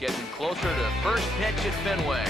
getting closer to first pitch at Fenway.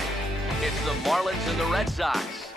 It's the Marlins and the Red Sox.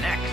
Next.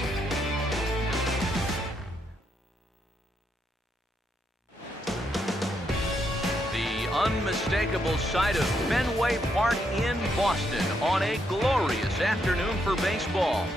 The unmistakable sight of Fenway Park in Boston on a glorious afternoon for baseball.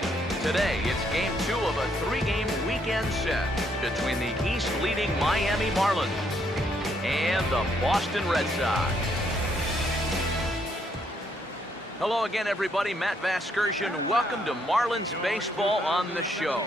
Today, it's Game 2 of a 3-game weekend set between the East-leading Miami Marlins and the Boston Red Sox. Hello again, everybody. Matt Vasgersian. Welcome to Marlins Baseball on the show.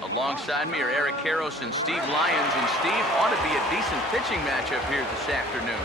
Alongside me are Eric Karros and Steve Lyons. And Steve, ought to be a decent pitching matchup here this afternoon.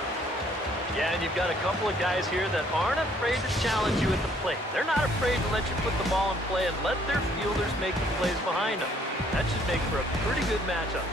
Yeah, and you've got a couple of guys here that aren't afraid to challenge you at the plate. They're not afraid to let you put the ball in play and let their fielders make the plays behind them. That should make for a pretty good matchup.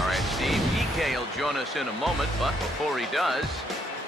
All right, Steve, EK will join us in a moment, but before he does,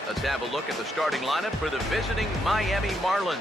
let's have a look at the starting lineup for the visiting Miami Marlins,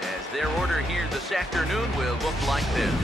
as their order here this afternoon will look like this.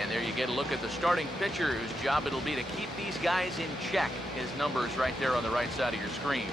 And there you get a look at the starting pitcher, whose job it'll be to keep these guys in check. His number's right there on the right side of your screen.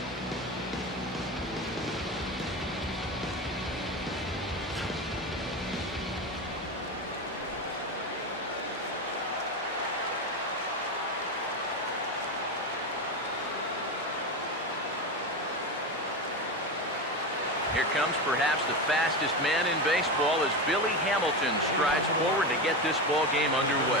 Here comes perhaps the fastest man in baseball as Billy Hamilton strides forward to get this ball game underway.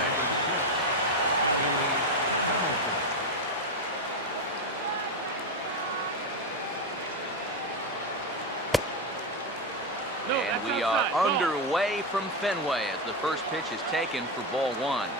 And we are underway from Fenway as the first pitch is taken for ball one.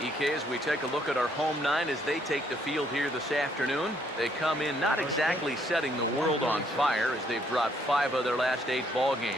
EK, as we take a look at our home nine as they take the field here this afternoon, they come in not exactly setting the world on fire as they've dropped 5 of their last 8 ball games.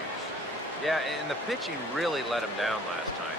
Yeah, and the pitching really let them down last time.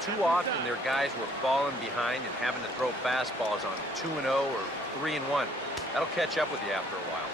Too often their guys were falling behind and having to throw fastballs on 2-0 or 3-1. That'll catch up with you after a while.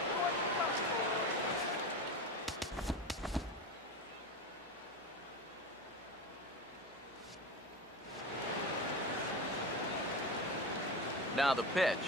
Now the pitch.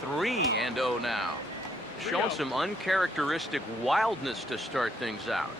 3-0 now. Showing some uncharacteristic wildness to start things out.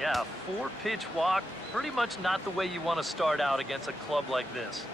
Yeah, 4-pitch walk, pretty much not the way you want to start out against a club like this.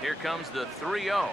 Here comes the 3-0.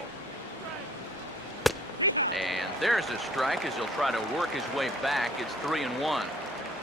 And there's a strike as he'll try to work his way back. It's 3-1.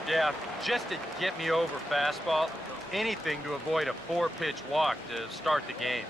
Yeah, just to get me over fastball, anything to avoid a 4-pitch walk to start the game.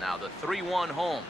Now the 3-1 home.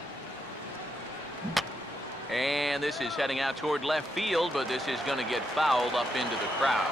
And this is heading out toward left field, but this is going to get fouled up into the crowd.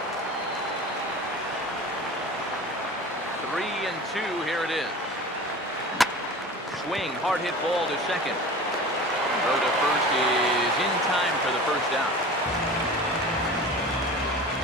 3-2, here it is. Swing, hard hit ball to second. Throw to first is in time for the first out.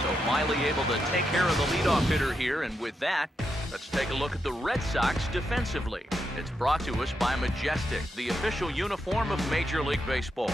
So Miley able to take care of the leadoff hitter here, and with that, let's take a look at the Red Sox defensively. It's brought to us by Majestic, the official uniform of Major League Baseball.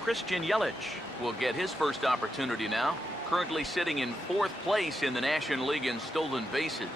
Christian Yelich will get his first opportunity now, currently sitting in 4th place in the National League in stolen bases.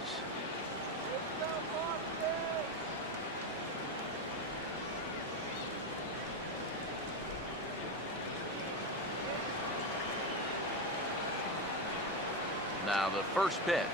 Now the first pitch.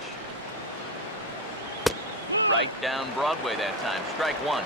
Right down Broadway that time. Strike one.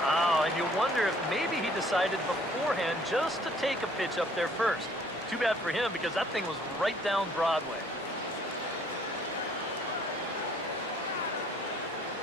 Oh, and you wonder if maybe he decided beforehand just to take a pitch up there first. Too bad for him because that thing was right down Broadway.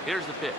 Here's the pitch.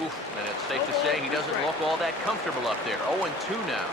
Oof, and it's safe to say he doesn't look all that comfortable up there. 0-2 now.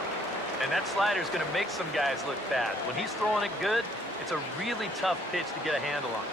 And that slider's going to make some guys look bad. When he's throwing it good, it's a really tough pitch to get a handle on.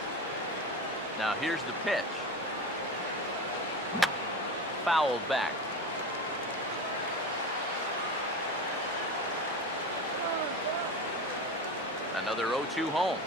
Now here's the pitch. Fouled back. Another 0-2 home.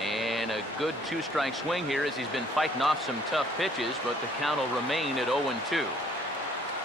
And a good two-strike swing here as he's been fighting off some tough pitches, but the count will remain at 0-2.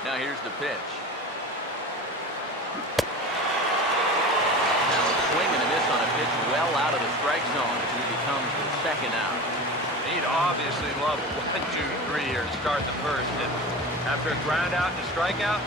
Now here's the pitch. Now a swing and a miss on a pitch well out of the strike zone as he becomes the second out. He'd obviously love 1, 2, 3 here to start the first. And after a ground out and a strikeout,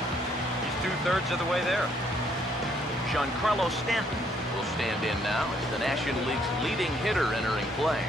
he's 2/3 of the way there. Giancarlo Stanton will stand in now as the National League's leading hitter entering play.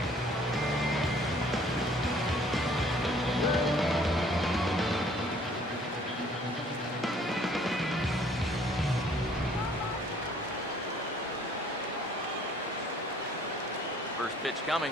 First pitch coming.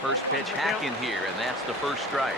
First pitch hacking here, and that's the first strike.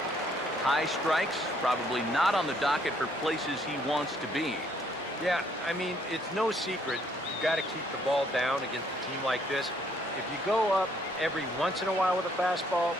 High strikes, probably not on the docket for places he wants to be. Yeah, I mean, it's no secret. You've got to keep the ball down against a team like this. If you go up every once in a while with a fastball,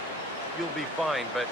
you'll be fine, but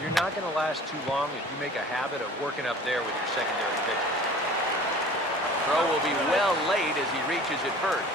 you're not going to last too long if you make a habit of working up there with your secondary pitches. Throw will be well laid as he reaches it first.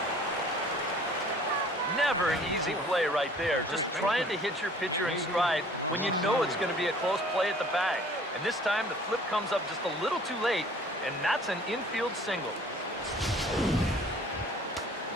Never an easy play right there. Just trying to hit your pitcher in stride when you know it's going to be a close play at the bag. And this time the flip comes up just a little too late, and that's an infield single.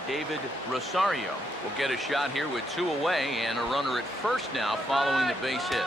David Rosario will get a shot here with 2 away and a runner at first now following the base hit.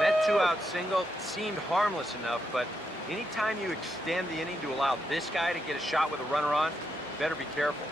That 2-out single seemed harmless enough, but anytime you extend the inning to allow this guy to get a shot with a runner on, you better be careful.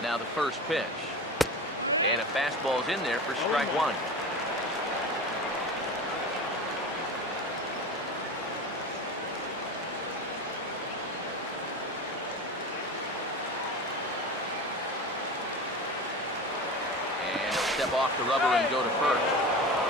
Now the first pitch. And a fastball's in there for strike 1. And he'll step off the rubber and go to first.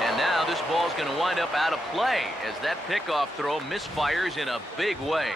And now this ball's going to wind up out of play as that pickoff throw misfires in a big way.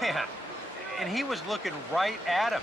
Man, and he was looking right at him.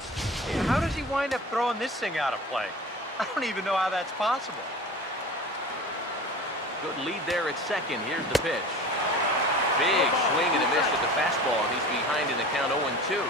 How does he wind up throwing this thing out of play? I don't even know how that's possible. Good lead there at second. Here's the pitch. Big swing and a miss at the fastball. He's behind in the count 0-2.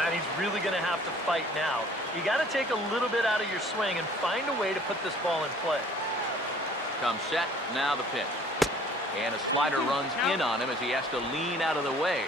And he's really going to have to fight now. You got to take a little bit out of your swing and find a way to put this ball in play. Comes set. Now the pitch. And a slider runs in on him as he has to lean out of the way.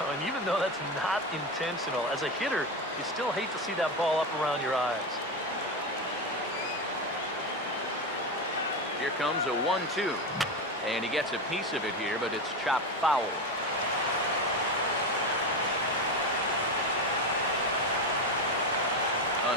Oh, and even though that's not intentional, as a hitter, you still hate to see that ball up around your eyes. Here comes a 1-2. And he gets a piece of it here, but it's chopped foul.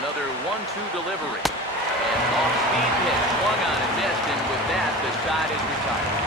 Another 1-2 delivery. And off-speed pitch, swung on and missed, and with that, the side is retired.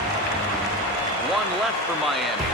One left for Miami.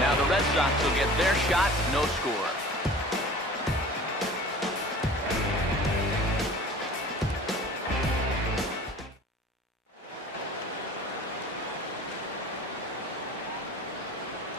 Now the Red Sox will get their shot, no score.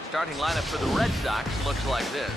Starting lineup for the Red Sox looks like this.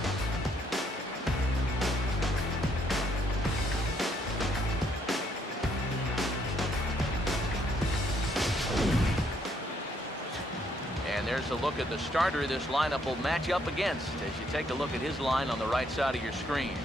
And there's a look at the starter this lineup will match up against as you take a look at his line on the right side of your screen.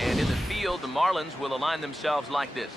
And in the field, the Marlins will align themselves like this.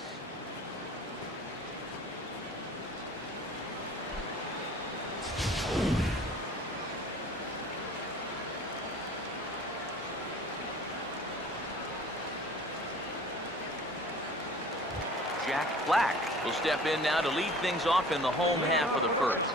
Jack Black will step in now to lead things off in the home half of the first.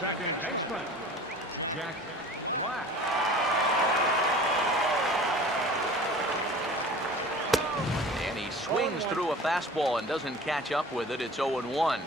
Second baseman, Jack Black. And he swings through a fastball and doesn't catch up with it. It's 0-1.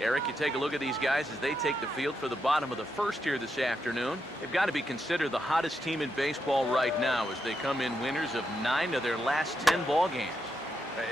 Eric, you take a look at these guys as they take the field for the bottom of the first here this afternoon. They've got to be considered the hottest team in baseball right now as they come in winners of 9 of their last 10 ball games.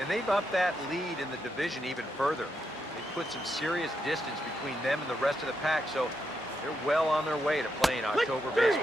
And they've upped that lead in the division even further. They've put some serious distance between them and the rest of the pack, so they're well on their way to playing October baseball.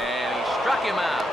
And he struck him out.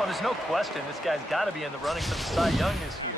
Oh, there's no question this guy's got to be in the running for the Cy Young this year.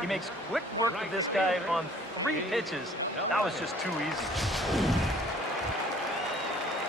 He makes quick work of this guy on 3 pitches. That was just too easy.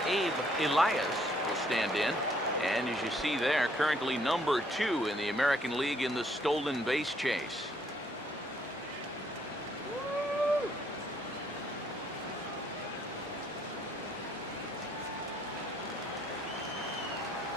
Abe Elias will stand in. And as you see there, currently number 2 in the American League in the stolen base chase.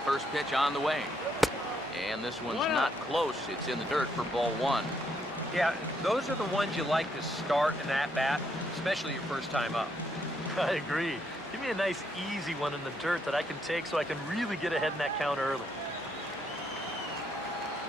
First pitch on the way. And this one's not close. It's in the dirt for ball 1. Yeah, those are the ones you like to start an at-bat, especially your first time up. I agree. Give me a nice, easy one in the dirt that I can take so I can really get ahead in that count early.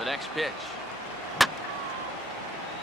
The next pitch.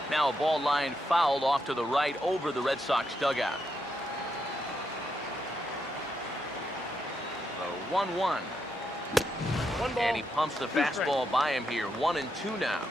Now a ball line fouled off to the right over the Red Sox dugout. The 1-1. And he pumps the fastball by him here. 1-2 now.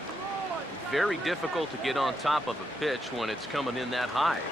Very difficult to get on top of a pitch when it's coming in that high.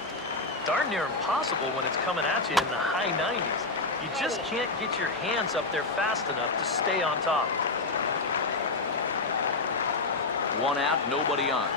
Darn near impossible when it's coming at you in the high 90s. You just can't get your hands up there fast enough to stay on top. 1 out, nobody on.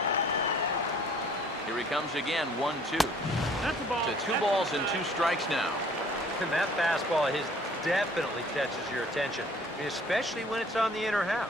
Here he comes again, 1-2. To 2 balls and 2 strikes now. And that fastball of his definitely catches your attention, especially when it's on the inner half.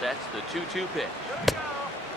Sets the 2-2 pitch.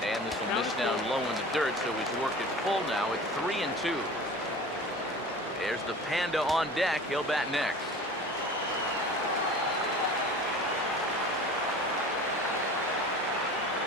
And this will miss down low in the dirt, so he's worked it full now at 3-2. There's the Panda on deck. He'll bat next.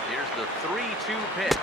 Here's the 3-2 pitch.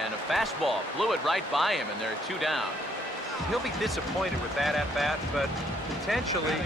And a fastball flew it right by him, and there are 2 down. He'll be disappointed with that at-bat, but potentially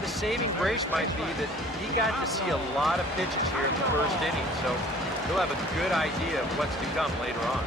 the saving grace might be that he got to see a lot of pitches here in the first inning, so he'll have a good idea of what's to come later on.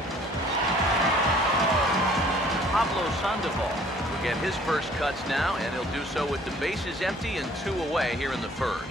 Pablo Sandoval will get his first cuts now, and he'll do so with the bases empty and 2 away here in the first.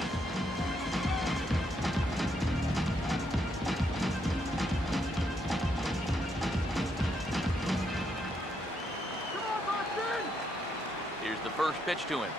Here's the first pitch to him,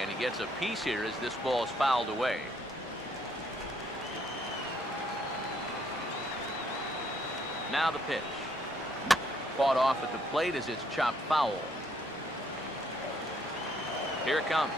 and he gets a piece here as this ball is fouled away. Now the pitch. Fought off at the plate as it's chopped foul. Here it comes.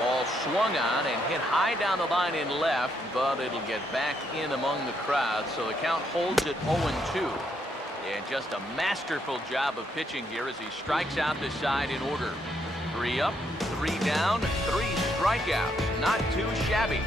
Ball swung on and hit high down the line in left, but it'll get back in among the crowd, so the count holds at 0-2. And just a masterful job of pitching here as he strikes out the side in order. 3 up, 3 down, 3 strikeouts. Not too shabby.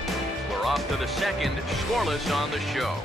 We're off to the second, scoreless on the show.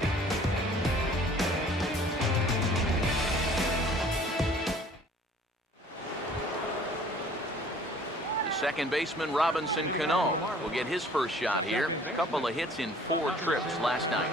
The second baseman, Robinson Cano, will get his first shot here. A couple of hits in 4 trips last night.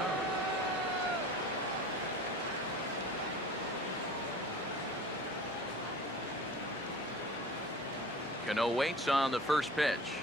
Cano waits on the first pitch.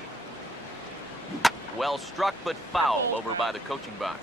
Well struck, but foul over by the coaching box.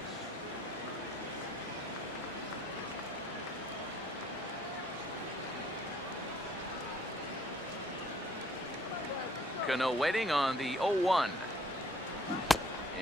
Cano waiting on the 0-1.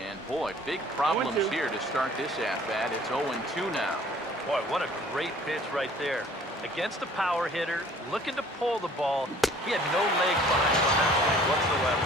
And boy, big problems here to start this at-bat. It's 0-2 now. Boy, what a great pitch right there. Against a power hitter, looking to pull the ball. He had no legs behind him on that swing whatsoever.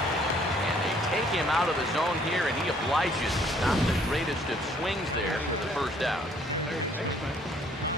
And they take him out of the zone here, and he obliges to stop the greatest of swings there for the first out. Third baseman,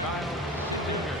Kyle Singer.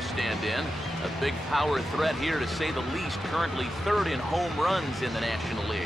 will stand in. A big power threat here, to say the least. Currently third in home runs in the National League.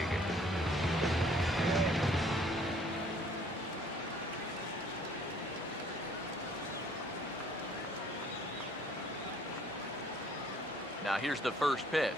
Now here's the first pitch.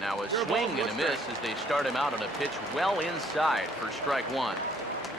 Now a swing and a miss as they start him out on a pitch well inside for strike one.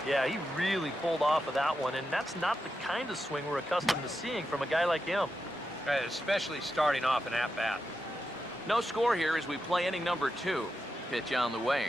Yeah, he really pulled off of that one, and that's not the kind of swing we're accustomed to seeing from a guy like him. Right, especially starting off an at-bat. No score here as we play inning number 2. Pitch on the way.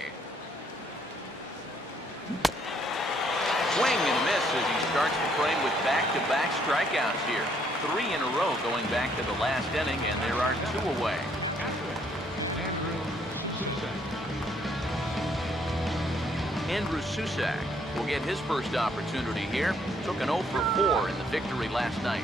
Swing and a miss as he starts the frame with back-to-back strikeouts here. 3 in a row going back to the last inning, and there are 2 away. Andrew Susak will get his first opportunity here. Took an 0 for 4 in the victory last night.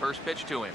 First pitch to him.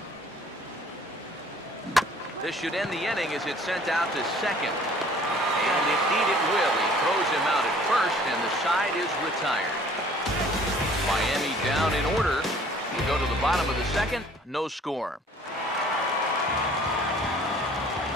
This should end the inning as it's sent out to second. And indeed it will. He throws him out at first, and the side is retired. Miami down in order. We go to the bottom of the second. No score.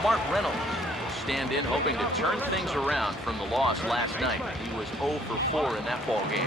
Mark Reynolds will stand in, hoping to turn things around from the loss last night. He was 0 for 4 in that ball game.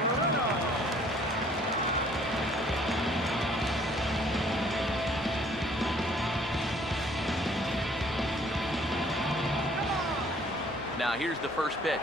Now here's the first pitch.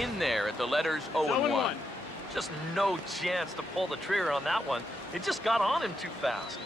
In there at the letters 0-1. Just no chance to pull the trigger on that one. It just got on him too fast.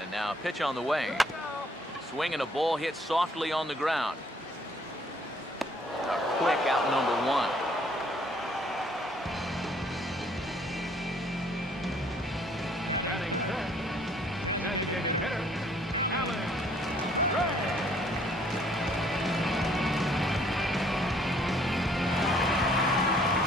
And now a pitch on the way. Swing and a ball hit softly on the ground. A quick out number 1. Batting third, designated hitter, Alan Gray.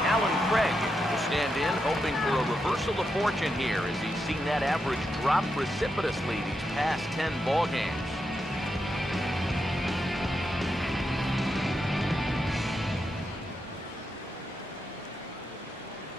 Alan Craig will stand in, hoping for a reversal of fortune here as he's seen that average drop precipitously these past 10 ball games.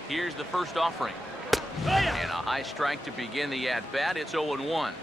Here's the first offering. And a high strike to begin the at-bat. It's 0-1.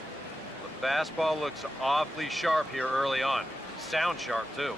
The fastball looks awfully sharp here early on. Sound sharp, too.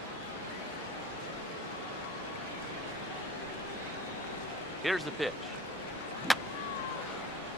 Here's the pitch.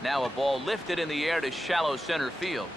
Now a ball lifted in the air to shallow center field.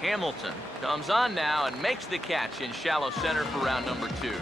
Hamilton comes on now and makes the catch in shallow center for round number 2.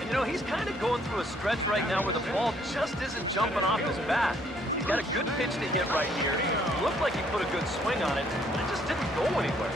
And you know, he's kind of going through a stretch right now where the ball just isn't jumping off his bat. He's got a good pitch to hit right here. It looked like he put a good swing on it, but it just didn't go anywhere.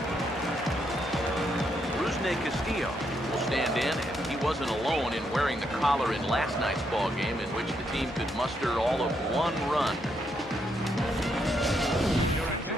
Rusney Castillo will stand in, and he wasn't alone in wearing the collar in last night's ball game, in which the team could muster all of 1 run.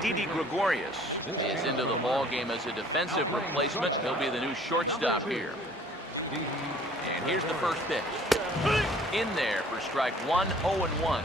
Didi Gregorius is into the ball game as a defensive replacement. He'll be the new shortstop here. And here's the first pitch. In there for strike 1, 0-1.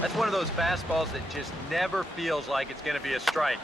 That's one of those fastballs that just never feels like it's going to be a strike.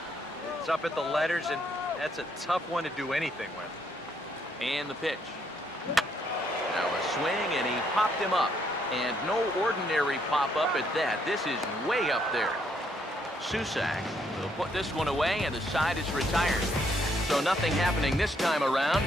It's up at the letters, and that's a tough one to do anything with. And the pitch. Now a swing, and he popped him up. And no ordinary pop-up at that. This is way up there. Susak will put this one away, and the side is retired. So nothing happening this time around.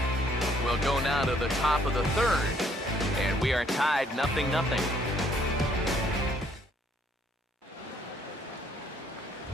We'll go now to the top of the 3rd. And we are tied 0-0.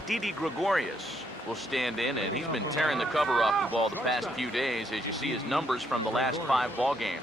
Didi Gregorius will stand in, and he's been tearing the cover off the ball the past few days, as you see his numbers from the last 5 ball games.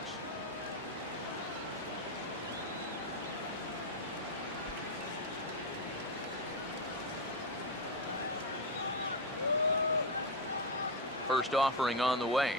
First offering on the way.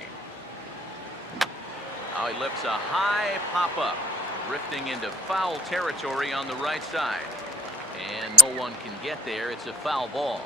Now he lifts a high pop-up, drifting into foul territory on the right side. And no one can get there. It's a foul ball.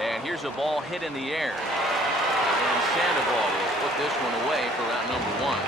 And here's a ball hit in the air. And Sandoval will put this one away for round number 1.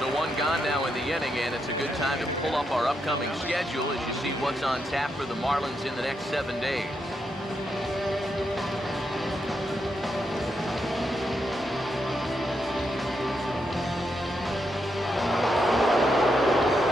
So One gone now in the inning, and it's a good time to pull up our upcoming schedule as you see what's on tap for the Marlins in the next 7 days.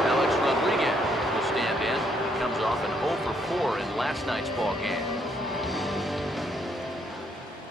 Alex Rodriguez will stand in. He comes off an 0 for 4 in last night's ball game.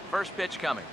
First pitch coming.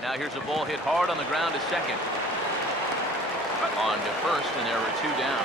Now here's a ball hit hard on the ground to second. On to first, and there are 2 down.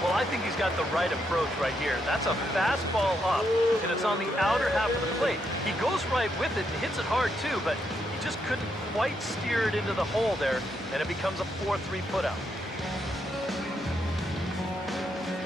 Well, I think he's got the right approach right here. That's a fastball up, and it's on the outer half of the plate. He goes right with it and hits it hard too, but he just couldn't quite steer it into the hole there, and it becomes a 4-3 putout.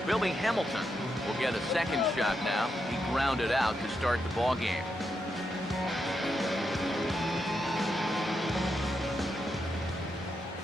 Billy Hamilton will get a second shot now. He grounded out to start the ball game.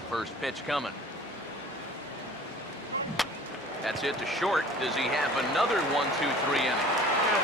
First pitch coming. That's it to short. Does he have another 1-2-3 inning?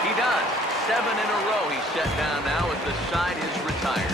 He does. 7 in a row he's set down now as the side is retired.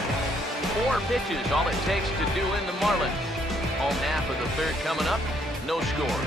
4 pitches, all it takes to do in the Marlins. Home half of the third coming up. No score.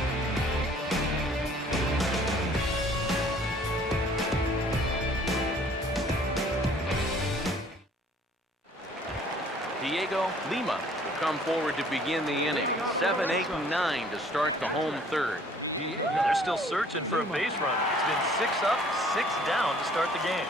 Diego Lima will come forward to begin the inning. 7, 8, and 9 to start the home third. They're still searching for a base runner. It's been 6 up, 6 down to start the game.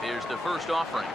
Here's the first offering.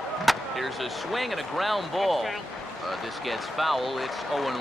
Here's a swing and a ground ball. This gets foul. It's 0-1.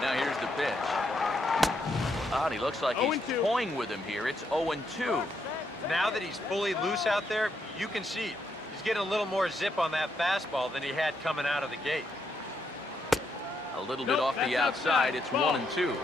Now here's the pitch. He looks like he's toying with him here. It's 0-2. Now that he's fully loose out there, you can see he's getting a little more zip on that fastball than he had coming out of the gate. A little bit off the outside. It's 1-2.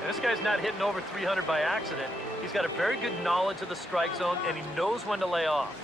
And this guy's not hitting over 300 by accident. He's got a very good knowledge of the strike zone, and he knows when to lay off.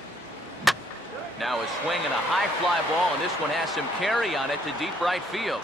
Now a swing and a high fly ball, and this one has some carry on it to deep right field.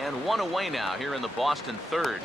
And 1 away now here in the Boston third.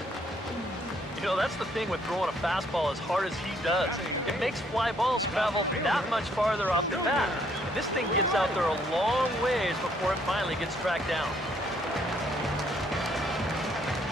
You know, that's the thing with throwing a fastball as hard as he does. It makes fly balls travel that much farther off the bat. And this thing gets out there a long ways before it finally gets tracked down.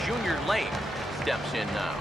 Junior Lake steps in now.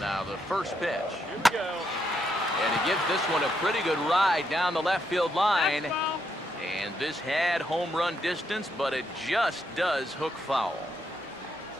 Now the first pitch. Here we go. And he gives this one a pretty good ride down the left field line. And this had home run distance, but it just does hook foul.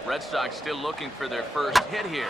Red Sox still looking for their first hit here.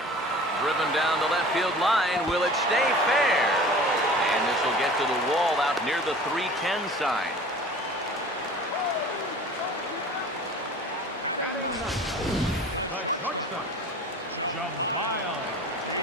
Driven down the left field line. Will it stay fair? And this will get to the wall out near the 310 sign. Batting ninth, the shortstop, Jamal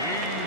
Lee.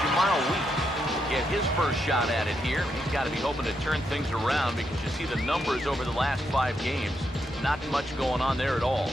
Jamal Wheat get his first shot at it here. He's got to be hoping to turn things around because you see the numbers over the last 5 games. Not much going on there at all.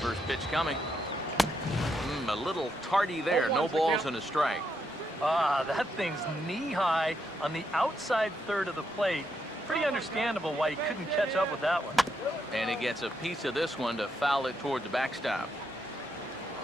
First pitch coming. A little tardy there. No balls and a strike. That thing's knee-high on the outside third of the plate. Pretty understandable why he couldn't catch up with that one. And he gets a piece of this one to foul it toward the backstop.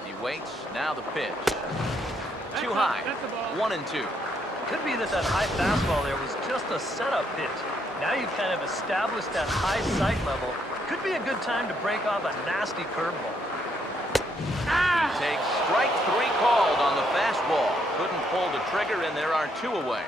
He waits. Now the pitch. Too high. 1-2. Could be that high fastball there was just a setup pitch. Now you've kind of established that high sight level. Could be a good time to break off a nasty curveball. He takes strike 3 called on the fastball. Couldn't pull the trigger, and there are 2 away.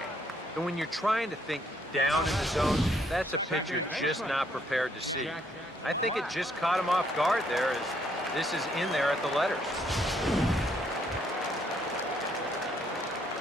And when you're trying to think down in the zone, that's a pitch you're just not prepared to see. I think it just caught him off guard there as this is in there at the letters.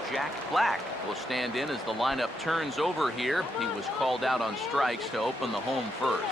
Jack Black will stand in as the lineup turns over here. He was called out on strikes to open the home first.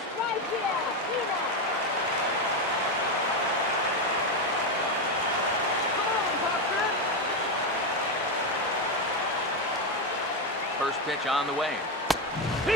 First pitch on the way.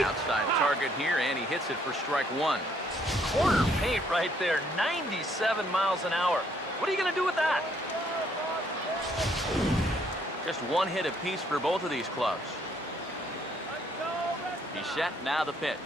Outside target here, and he hits it for strike one. Corner paint right there, 97 miles an hour. What are you going to do with that? Just one hit apiece for both of these clubs. He's set, now the pitch.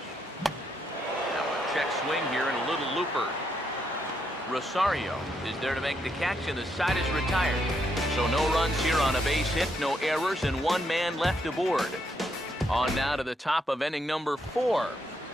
Now a check swing here and a little looper. Rosario is there to make the catch, and the side is retired. So no runs here on a base hit, no errors, and one man left aboard. On now to the top of inning number 4.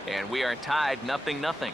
And we are tied 0-0.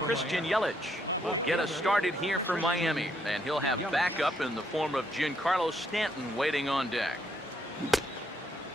Christian Yelich will get us started here for Miami, and he'll have backup in the form of Giancarlo Stanton waiting on deck.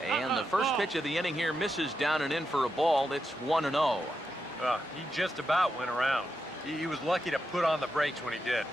And the first pitch of the inning here misses down and in for a ball. It's 1-0. He just about went around. He was lucky to put on the brakes when he did.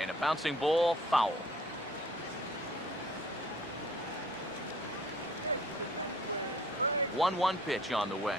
And a bouncing ball, foul. 1-1 pitch on the way.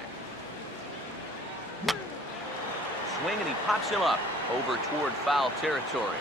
Swing, and he pops him up over toward foul territory.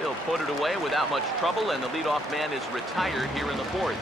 He'll put it away without much trouble, and the leadoff man is retired here in the 4th.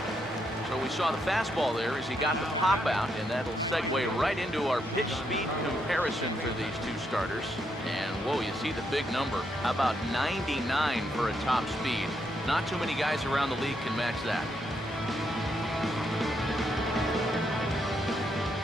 So we saw the fastball there as he got the pop out, and that'll segue right into our pitch speed comparison for these two starters. And whoa, you see the big number, about 99 for a top speed. Not too many guys around the league can match that.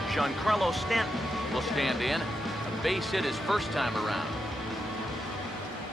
Giancarlo Stanton will stand in. A base hit his first time around.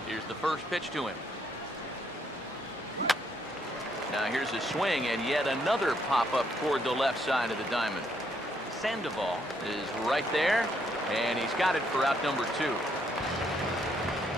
Here's the first pitch to him. Now here's a swing, and yet another pop-up toward the left side of the diamond. Sandoval is right there, and he's got it for out number 2.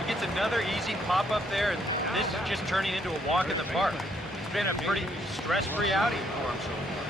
He gets another easy pop-up there, and this is just turning into a walk in the park. It's been a pretty stress-free outing for him so far.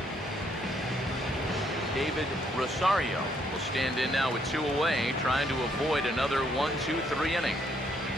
David Rosario will stand in now with 2 away, trying to avoid another 1-2-3 inning.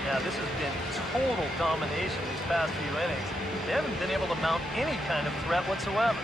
Yeah, this has been total domination these past few innings. They haven't been able to mount any kind of threat whatsoever.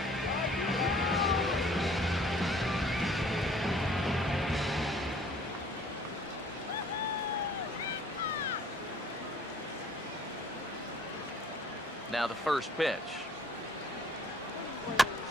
Now the first pitch.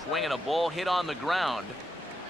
Swinging a ball hit on the ground,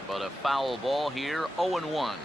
but a foul ball here, 0-1.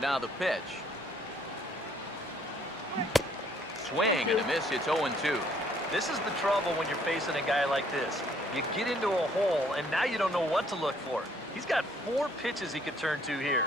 Now the pitch. Swing and a miss. It's 0-2. This is the trouble when you're facing a guy like this. You get into a hole, and now you don't know what to look for. He's got 4 pitches he could turn to here.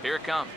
Here it comes.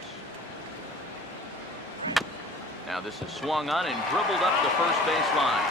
Now this is swung on and dribbled up the first base line.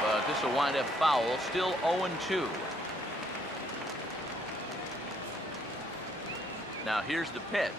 But this will wind up foul. Still 0-2. Now here's the pitch.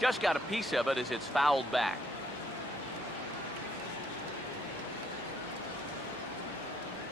Just got a piece of it as it's fouled back.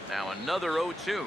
Now another 0-2.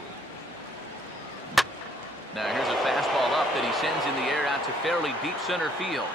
Now here's a fastball up that he sends in the air out to fairly deep center field.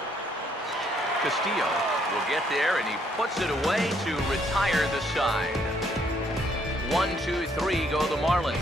Castillo will get there, and he puts it away to retire the side. 1-2-3 go the Marlins.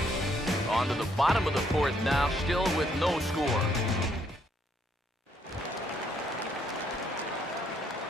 On to the bottom of the 4th now, still with no score.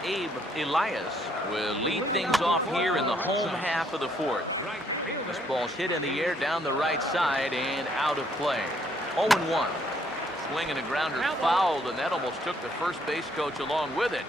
Abe Elias will lead things off here in the home half of the 4th. This ball's hit in the air down the right side and out of play. 0-1. Swing and a grounder fouled, and that almost took the first base coach along with it.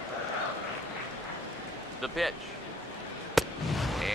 The pitch.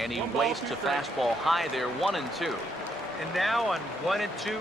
And he wastes a fastball high there, 1-2. And now on 1-2,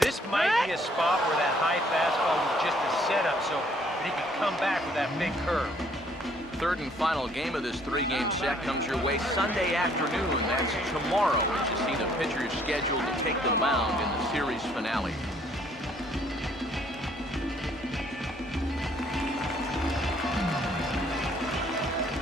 this might be a spot where that high fastball was just a setup so that he could come back with that big curve. Third and final game of this 3-game set comes your way Sunday afternoon. That's tomorrow as you see the pitchers scheduled to take the mound in the series finale.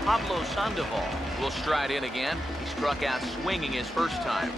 Pablo Sandoval will stride in again. He struck out swinging his first time.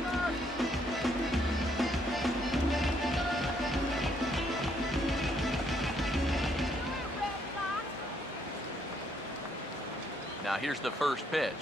Now here's the first pitch.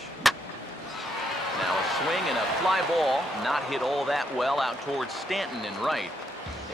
Now a swing and a fly ball, not hit all that well out towards Stanton and right.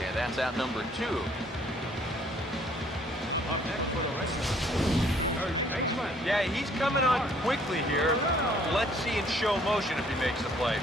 And that's out number 2. Up next for the Red Sox, first baseman. Yeah, he's coming on quickly here. Let's see in show motion if he makes the play.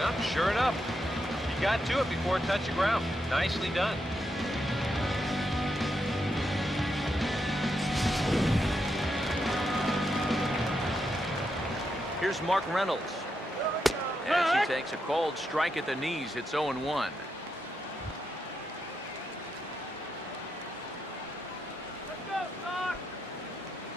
Yep, sure enough. He got to it before it touched the ground. Nicely done. Here's Mark Reynolds. As he takes a cold strike at the knees, it's 0-1.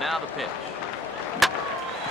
Now the pitch.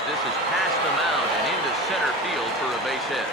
This is past the mound and into center field for a base hit.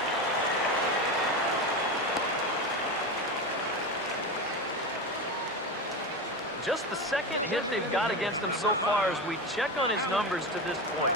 Just the second hit they've got against him so far as we check on his numbers to this point.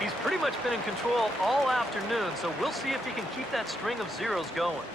He's pretty much been in control all afternoon, so we'll see if he can keep that string of zeros going.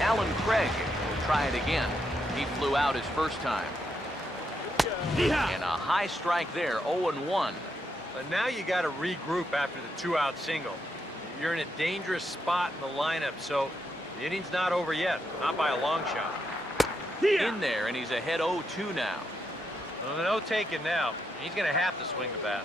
Alan Craig will try it again. He flew out his first time. And a high strike there, 0-1. But now you got to regroup after the two-out single. You're in a dangerous spot in the lineup, so the inning's not over yet, not by a long shot. In there, and he's ahead 0-2 now. Well, no taking now. He's going to have to swing the bat.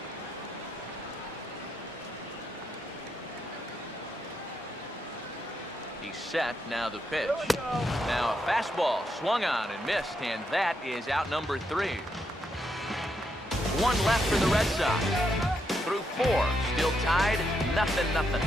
He's set, now the pitch. Now a fastball swung on and missed, and that is out number 3. One left for the Red Sox. Through 4, still tied, 0-0.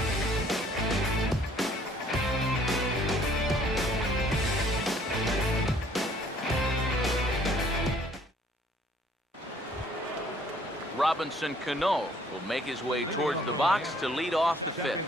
Robinson Cano will make his way towards the box to lead off the 5th.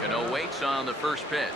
Cano waits on the first pitch.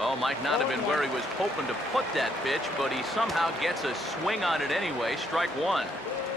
Oh, might not have been where he was hoping to put that pitch, but he somehow gets a swing on it anyway. Strike 1.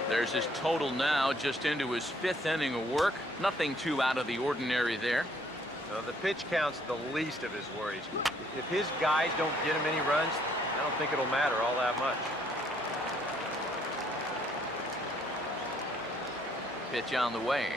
There's his total now, just into his 5th inning of work. Nothing too out of the ordinary there. The pitch count's the least of his worries. If his guys don't get him any runs, I don't think it'll matter all that much. Pitch on the way.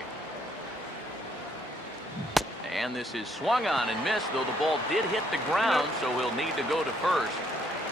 And this is swung on and missed, though the ball did hit the ground, so he'll need to go to first.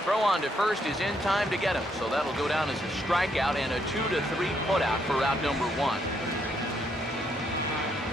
Throw on to first is in time to get him, so that'll go down as a strikeout and a 2-3 putout for out number 1.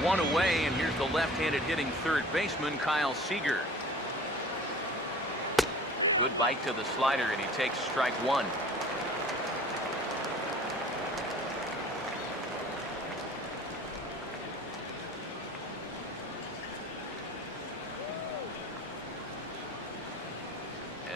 One away, and here's the left-handed hitting third baseman, Kyle Seager. Good bite to the slider, and he takes strike 1.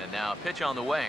And now a pitch on the way.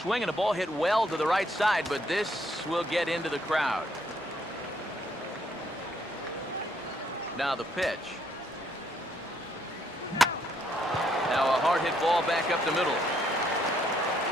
Swing and a ball hit well to the right side, but this will get into the crowd. Now the pitch. Now a hard hit ball back up the middle.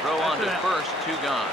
Throw on to first, 2 gone.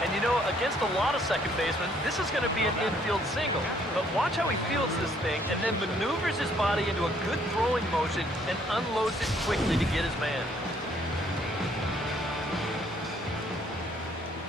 And you know, against a lot of second basemen, this is going to be an infield single. But watch how he fields this thing and then maneuvers his body into a good throwing motion and unloads it quickly to get his man.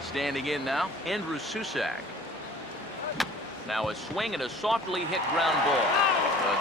Standing in now, Andrew Susak. Now a swing and a softly hit ground ball.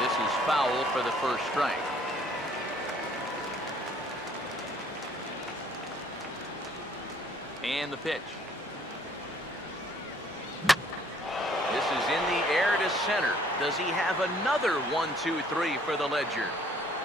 This is foul for the first strike. And the pitch. This is in the air to center. Does he have another 1-2-3 for the Ledger?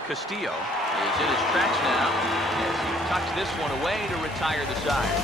Castillo is in his tracks now as he tucks this one away to retire the side.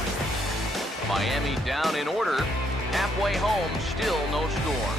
Miami down in order. Halfway home, still no score.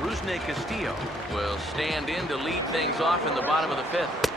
Rusney Castillo will stand in to lead things off in the bottom of the 5th.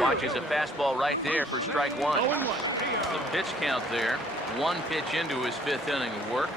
Watches a fastball right there for strike 1. The pitch count there. 1 pitch into his 5th inning of work.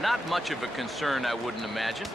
Not much of a concern, I wouldn't imagine.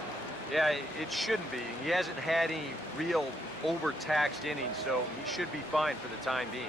Yeah, it shouldn't be. He hasn't had any real overtaxed innings, so he should be fine for the time being.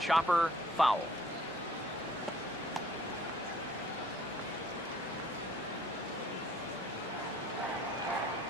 Chopper, foul.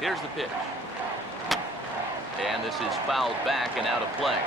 Here's the pitch. And this is fouled back and out of play.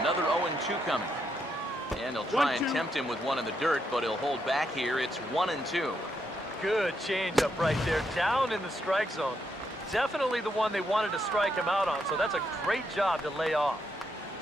Another 0-2 coming. And he'll try and tempt him with one in the dirt, but he'll hold back here. It's 1-2. Good changeup right there, down in the strike zone. Definitely the one they wanted to strike him out on, so that's a great job to lay off.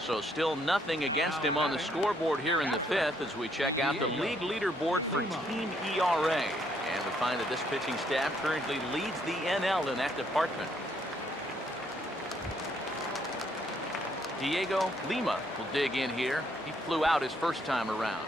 So still nothing against him on the scoreboard here in the fifth as we check out the league leaderboard for team ERA. And we find that this pitching staff currently leads the NL in that department. Diego Lima will dig in here. He flew out his first time around.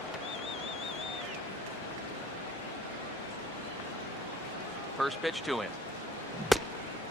First pitch to him.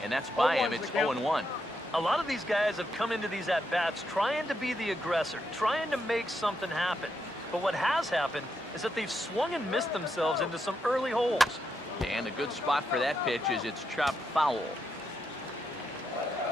And that's by him. It's 0-1. A lot of these guys have come into these at-bats trying to be the aggressor, trying to make something happen. But what has happened is that they've swung and missed themselves into some early holes. And a good spot for that pitch is it's chopped foul.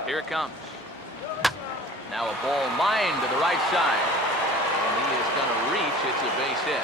Here it comes. Now a ball lined to the right side. And he is going to reach. It's a base hit.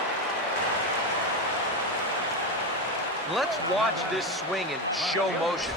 Let's watch this swing in show motion.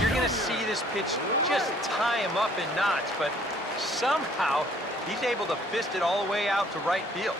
You're going to see this pitch just tie him up in knots, but somehow he's able to fist it all the way out to right field.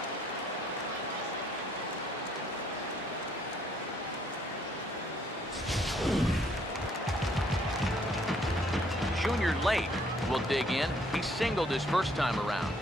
Junior Lake will dig in. He singled his first time around.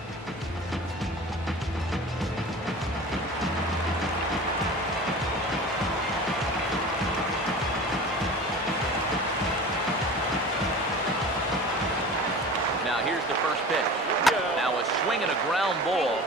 Now here's the first pitch. Now a swing and a ground ball.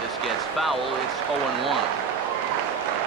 This gets foul. It's 0-1.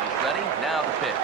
He's ready. Now the pitch.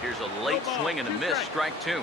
Here's a late swing and a miss. Strike two.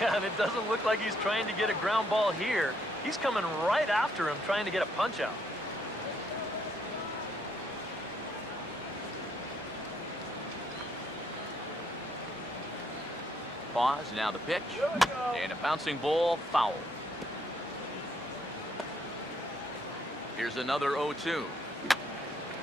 Yeah, and it doesn't look like he's trying to get a ground ball here. He's coming right after him, trying to get a punch out. Pause. Now the pitch. And a bouncing ball. Foul. Here's another 0-2.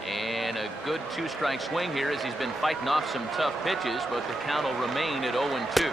And a good two-strike swing here as he's been fighting off some tough pitches, but the count will remain at 0-2.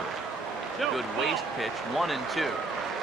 Good waste pitch, 1-2.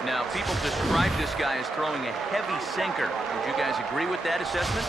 Now, people describe this guy as throwing a heavy sinker. Would you guys agree with that assessment?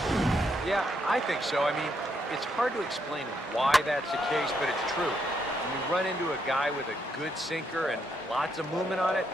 Yeah, I think so. I mean, it's hard to explain why that's the case, but it's true. When you run into a guy with a good sinker and lots of movement on it,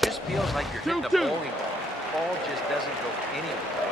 it just feels like you're hitting a bowling ball. The ball just doesn't go anywhere.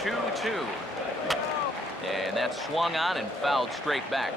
2-2. And that's swung on and fouled straight back.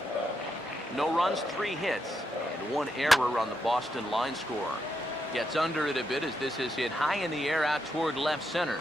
No runs, 3 hits, and 1 error on the Boston line score. Gets under it a bit as this is hit high in the air out toward left center.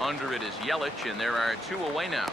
Under it is Yelich, and there are 2 away now.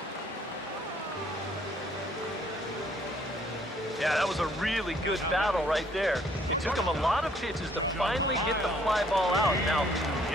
Yeah, that was a really good battle right there. It took him a lot of pitches to finally get the fly ball out. Now,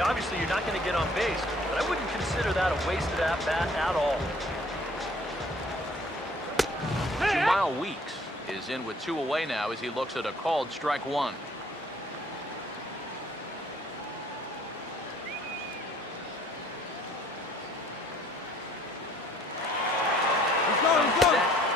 obviously you're not going to get on base, but I wouldn't consider that a wasted at-bat at all. Jamal Weeks is in with 2 away now as he looks at a called strike 1.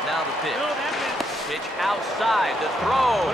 Now the pitch. Pitch outside, the throw.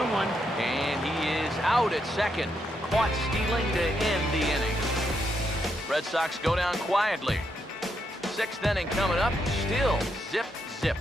And he is out at second. Caught stealing to end the inning. Red Sox go down quietly. 6th inning coming up. Still zip, zip.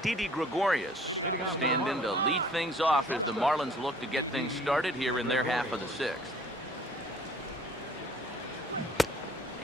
Didi Gregorius will stand in to lead things off as the Marlins look to get things started here in their half of the 6th.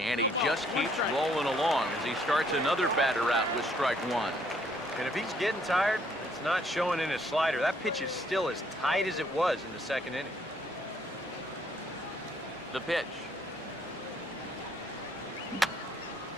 And he just keeps rolling along as he starts another batter out with strike 1. And if he's getting tired, it's not showing in his slider. That pitch is still as tight as it was in the 2nd inning. The pitch.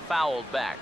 Fouled back.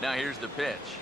Now here's the pitch.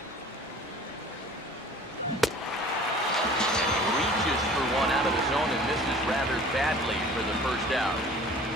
Reaches for one out of the zone and misses rather badly for the first out.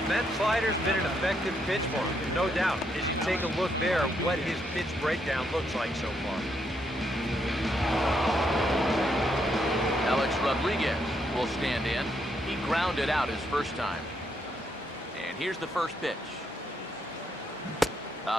That slider's been an effective pitch for him, no doubt, as you take a look there at what his pitch breakdown looks like so far. Alex Rodriguez will stand in. He grounded out his first time. And here's the first pitch.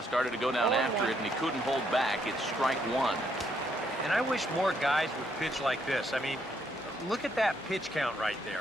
Started to go down after it, and he couldn't hold back. It's strike one. And I wish more guys would pitch like this. I mean, look at that pitch count right there.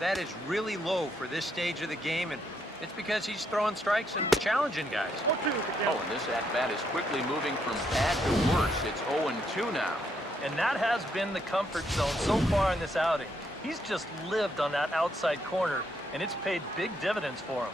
That is really low for this stage of the game, and it's because he's throwing strikes and challenging guys. Oh, and this at-bat is quickly moving from bad to worse. It's 0-2 now. And that has been the comfort zone so far in this outing. He's just lived on that outside corner, and it's paid big dividends for him.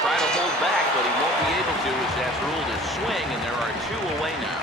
Try to hold back, but he won't be able to as that's ruled a swing, and there are 2 away now.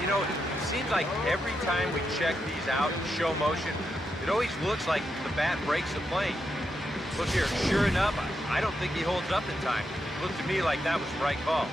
You know, it seems like every time we check these out in show motion, it always looks like the bat breaks the plane. Look here, sure enough, I don't think he holds up in time. It looked to me like that was the right call.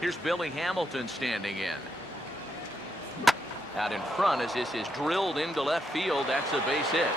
Here's Billy Hamilton standing in. Out in front as this is drilled into left field. That's a base hit.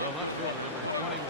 The left fielder, number 21,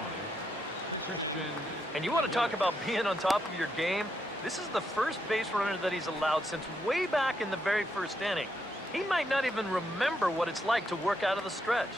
Christian. And you want to talk about being on top of your game? This is the first base runner that he's allowed since way back in the very first inning. He might not even remember what it's like to work out of the stretch.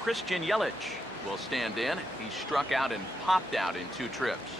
Christian Yelich will stand in. He struck out and popped out in 2 trips.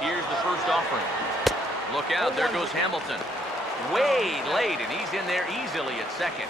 Here's the first offering. Look out, there goes Hamilton. Way late, and he's in there easily at second.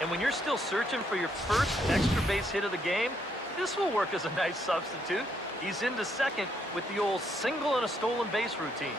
And when you're still searching for your first extra base hit of the game, this will work as a nice substitute. He's into second with the old single and a stolen base routine.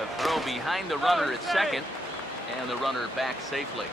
A throw behind the runner at second, and the runner back safely.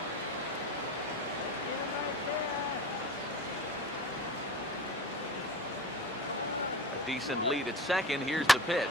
A decent lead at second. Here's the pitch.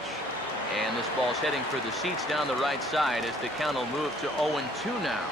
And this ball's heading for the seats down the right side as the count will move to 0-2 now.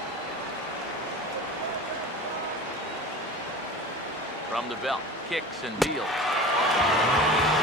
From the belt, kicks and deals.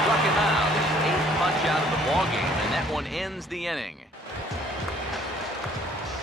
Struck him out. His 8th punch out of the ballgame, and that one ends the inning.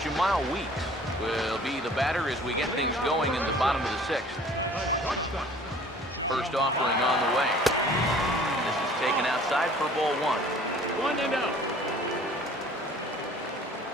Jamal Weeks will be the batter as we get things going in the bottom of the 6th. First offering on the way. This is taken outside for ball 1. 1-0.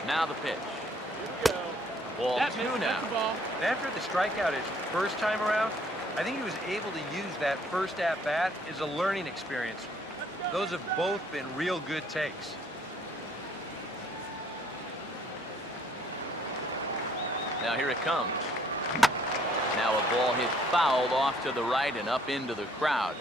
Now the pitch. Ball 2 now. After the strikeout his first time around, I think he was able to use that first at-bat as a learning experience. Those have both been real good takes. Now here it comes. Now a ball hit fouled off to the right and up into the crowd.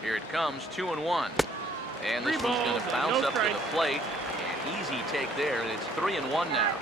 Here it comes, 2-1. And this one's going to bounce up to the plate. An easy take there, and it's 3-1 now.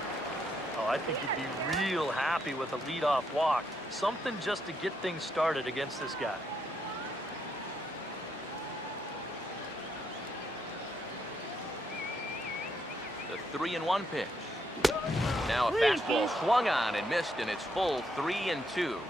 Oh, I think he'd be real happy with a leadoff walk. Something just to get things started against this guy. The 3-1 pitch. Now a fastball swung on and missed, and it's full 3-2.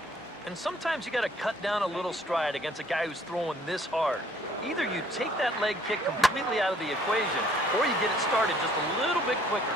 And sometimes you got to cut down a little stride against a guy who's throwing this hard. Either you take that leg kick completely out of the equation, or you get it started just a little bit quicker.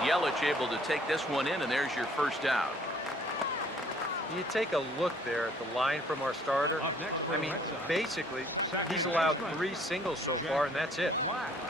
Yelich able to take this one in, and there's your first out. You take a look there at the line from our starter. I mean, basically, he's allowed 3 singles so far, and that's it.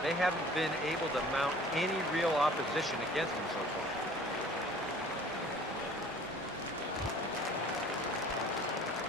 They haven't been able to mount any real opposition against him so far.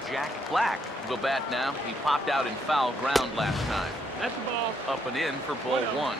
Jack Black will bat now. He popped out in foul ground last time. That's the ball. Up and in for ball 1.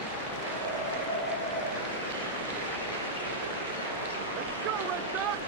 Let's go, Redsox.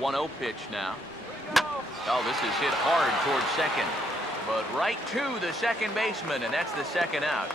1-0 pitch now. Oh, this is hit hard towards second, but right to the second baseman, and that's the second out.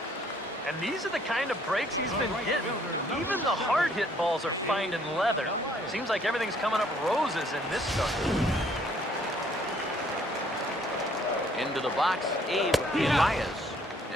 And these are the kind of breaks he's been getting. Even the hard hit balls are finding leather. Seems like everything's coming up roses in this start. Into the box, Abe Elias,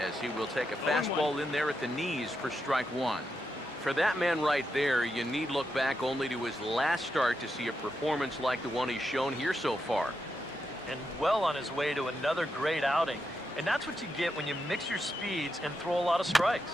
as he will take a fastball in there at the knees for strike 1. For that man right there, you need look back only to his last start to see a performance like the one he's shown here so far. And well on his way to another great outing. And that's what you get when you mix your speeds and throw a lot of strikes.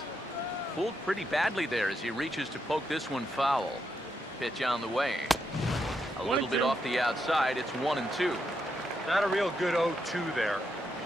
fooled pretty badly there as he reaches to poke this one foul. Pitch on the way. A little bit off the outside. It's 1-2. Not a real good 0-2 there.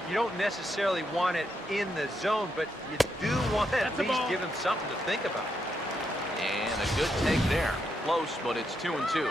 You don't necessarily want it in the zone, but you do want to at least give him something to think about. And a good take there. Close, but it's 2-2.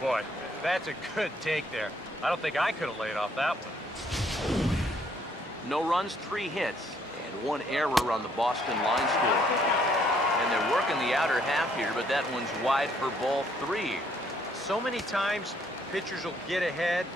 Boy, that's a good take there. I don't think I could have laid off that one. No runs, 3 hits, and 1 error on the Boston line score. And they're working the outer half here, but that one's wide for ball 3. So many times, pitchers will get ahead,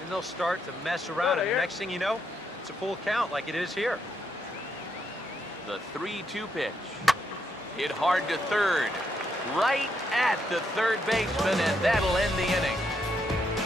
and they'll start to mess around, and the next thing you know, it's a full count like it is here. The 3-2 pitch. Hit hard to third. Right at the third baseman, and that'll end the inning.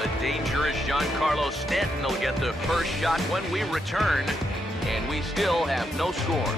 The dangerous Giancarlo Stanton will get the first shot when we return, and we still have no score.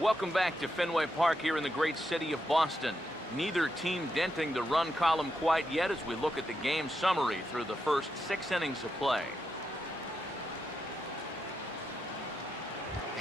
Welcome back to Fenway Park here in the great city of Boston. Neither team denting the run column quite yet as we look at the game summary through the first 6 innings of play.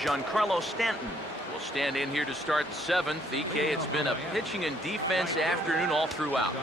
Giancarlo Stanton will stand in here to start the 7th. EK, it's been a pitching and defense afternoon all throughout.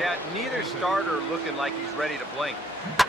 Yeah, neither starter looking like he's ready to blink.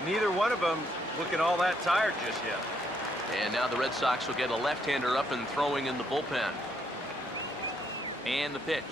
Neither one of them looking all that tired just yet. And now the Red Sox will get a left-hander up and throwing in the bullpen. And the pitch.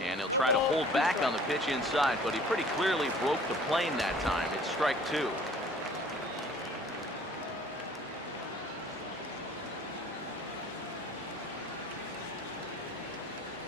And he'll try to hold back on the pitch inside, but he pretty clearly broke the plane that time. It's strike 2.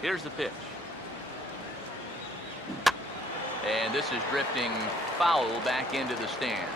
Here's the pitch. And this is drifting foul back into the stands.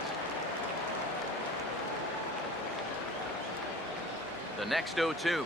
The next 0-2. Tie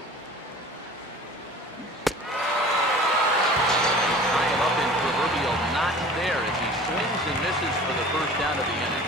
him up in proverbial not there as he swings and misses for the first out of the inning.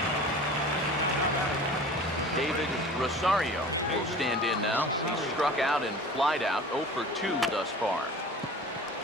David Rosario will stand in now. He's struck out and flied out 0 for 2 thus far.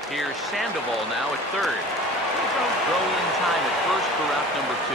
Here's Sandoval now at third. Throw in time at first for out number 2.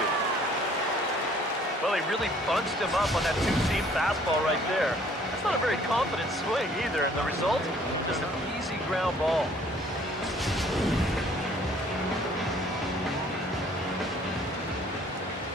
Well, he really bunched him up on that 2-seam fastball right there. That's not a very confident swing either, and the result, just an easy ground ball.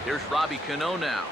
Here's Robbie Cano now.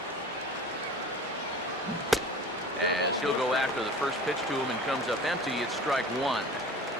As he'll go after the first pitch to him and comes up empty, it's strike 1.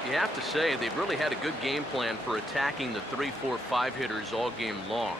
You have to say they've really had a good game plan for attacking the 3, 4, 5 hitters all game long.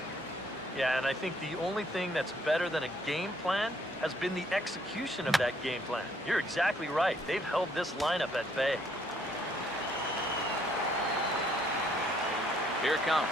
Yeah, and I think the only thing that's better than a game plan has been the execution of that game plan. You're exactly right. They've held this lineup at bay. Here it comes.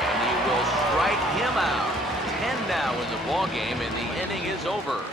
And he will strike him out. 10 now in the ball game, and the inning is over.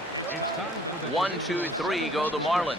1, 2, 3 go the Marlins.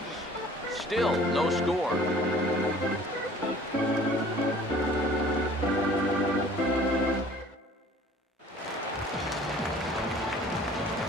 Still no score.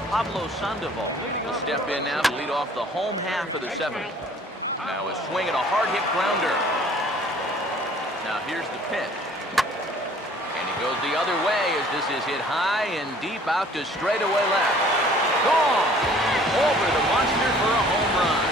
Pablo Sandoval will step in now to lead off the home half of the 7th. Now a swing and a hard hit grounder. Now here's the pitch. And he goes the other way as this is hit high and deep out to straightaway left. Gone! Over the monster for a home run.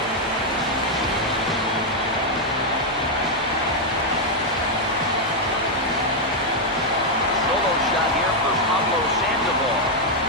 Solo shot here for Pablo Sandoval.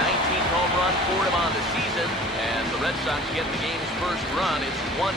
19th home run for him on the season, and the Red Sox get the game's first run. It's 1-0.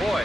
Boy,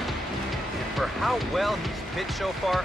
for how well he's pitched so far,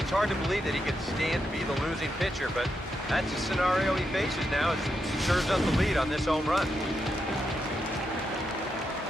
it's hard to believe that he could stand to be the losing pitcher, but that's the scenario he faces now as he serves up the lead on this home run.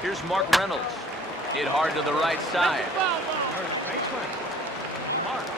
Here's Mark Reynolds. Hit hard to the right side.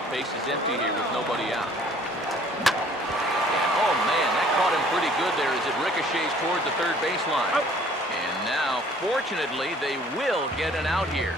Base is empty here with nobody out. And, oh man, that caught him pretty good there as it ricochets toward the third baseline. And now, fortunately, they will get an out here.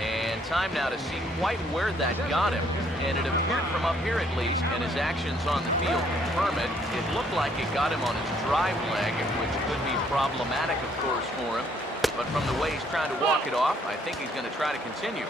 And time now to see quite where that got him. And it appeared from up here at least, and his actions on the field confirm it. It looked like it got him on his drive leg, which could be problematic, of course, for him. But from the way he's trying to walk it off, I think he's going to try to continue.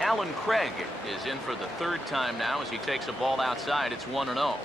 Alan Craig is in for the third time now as he takes a ball outside. It's 1-0.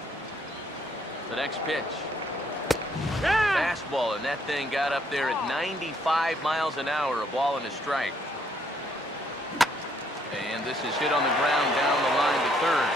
The next pitch. Fastball, and that thing got up there at 95 miles an hour, a ball and a strike. And this is hit on the ground down the line to third.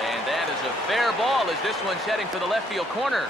And that is a fair ball as this one's heading for the left field corner.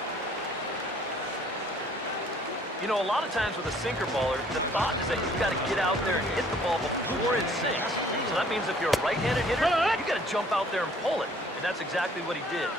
You know, a lot of times with a sinker baller, the thought is that you've got to get out there and hit the ball before it sinks. So that means if you're a right-handed hitter, you've got to jump out there and pull it. And that's exactly what he did.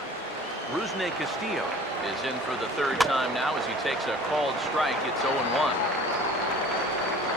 Rusney Castillo is in for the third time now as he takes a called strike. It's 0-1.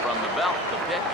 From the belt, the pitch.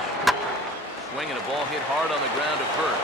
Swinging a ball hit hard on the ground to first.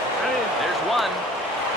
There's one.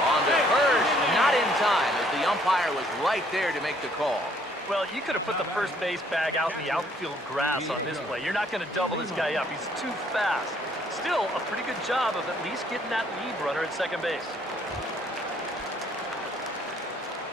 On to first. Not in time as the umpire was right there to make the call. Well, you could have put the first base bag out in the outfield grass on this play. You're not going to double this guy up. He's too fast. Still, a pretty good job of at least getting that lead runner at second base.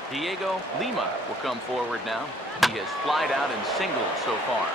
Diego Lima will come forward now. He has flied out and singled so far.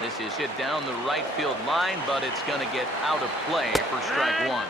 This is hit down the right field line, but it's going to get out of play for strike one.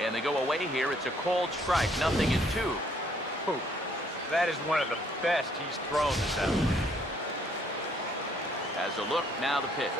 And they go away here. It's a called strike, 0-2. Ooh, that is one of the best he's thrown this afternoon. As a look, now the pitch.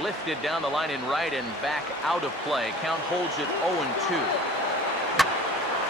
Lifted down the line in right and back out of play. Count holds it 0-2.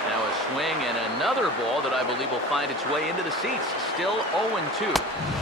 Now a swing and another ball that I believe will find its way into the seats. Still 0-2.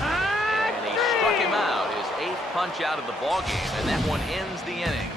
And he struck him out, his 8th punch out of the ball game, and that one ends the inning.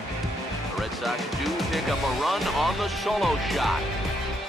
The Red Sox do pick up a run on the solo shot.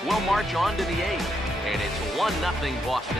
We'll march on to the 8th, and it's 1-0 Boston.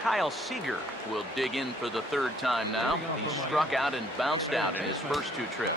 Kyle Seager will dig in for the third time now. He struck out and bounced out in his first 2 trips.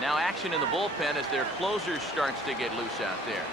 Now action in the bullpen as their closer starts to get loose out there.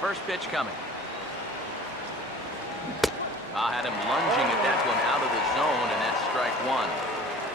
First pitch coming. Had him lunging at that one out of the zone, and that's strike one.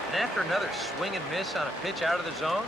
And after another swing and miss on a pitch out of the zone,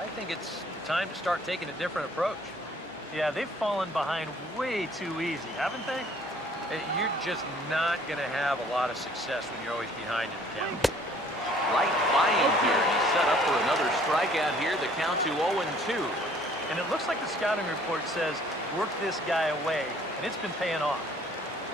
I think it's time to start taking a different approach. Yeah, they've fallen behind way too easy, haven't they? You're just not going to have a lot of success when you're always behind in the count. Right by him here. He's set up for another strikeout here. The count to 0-2. And it looks like the scouting report says, work this guy away, and it's been paying off.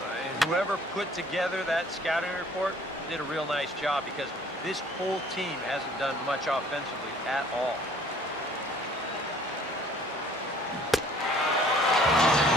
And whoever put together that scouting report did a real nice job because this whole team hasn't done much offensively at all.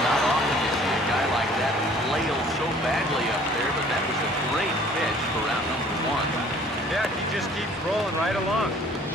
Not often you see a guy like that flail so badly up there, but that was a great pitch for round number 1. Yeah, he just keeps rolling right along.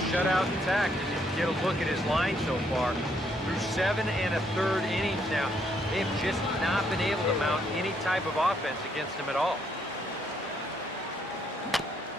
Shutout intact. As you get a look at his line so far, through 7 1/3 innings now, they've just not been able to mount any type of offense against him at all.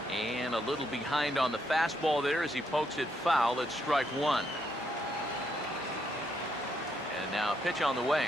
And a little behind on the fastball there as he pokes it foul at strike 1. And now a pitch on the way.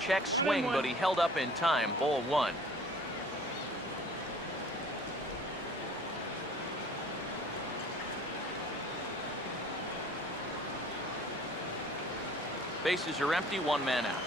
Check swing, but he held up in time. Ball 1. Bases are empty, 1 man out.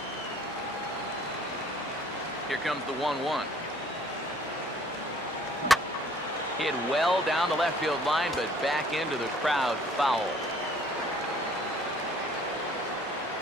Here comes the 1-1. Hit well down the left field line, but back into the crowd, foul.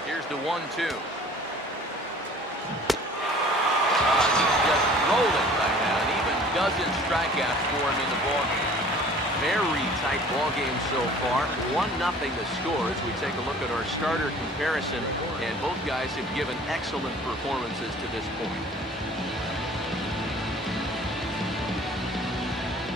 Here's the 1-2. He's just rolling right now, and even dozen strikeouts for him in the ballgame. Very tight ball game so far. 1-0 the score as we take a look at our starter comparison, and both guys have given excellent performances to this point.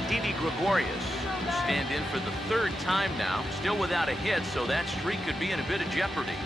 Didi Gregorius stand in for the 3rd time now, still without a hit, so that streak could be in a bit of jeopardy.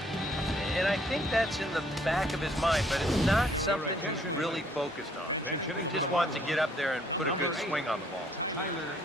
And I think that's in the back of his mind, but it's not something he's really focused on. He just wants to get up there and put a good swing on the ball. Tyler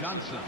Johnson.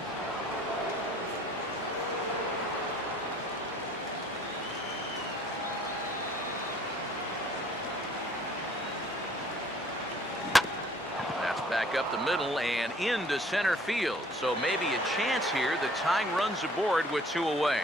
That's back up the middle and into center field. So maybe a chance here. The tying runs aboard with 2 away.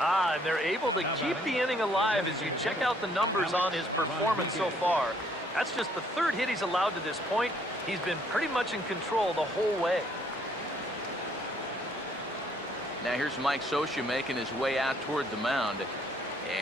And they're able to keep the inning alive as you check out the numbers on his performance so far. That's just the third hit he's allowed to this point. He's been pretty much in control the whole way. Now here's Mike Scioscia making his way out toward the mound.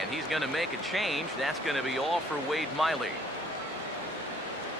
And he's going to make a change. That's going to be all for Wade Miley.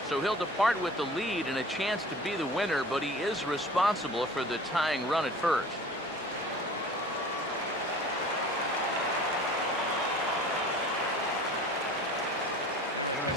So he'll depart with the lead and a chance to be the winner, but he is responsible for the tying run at first.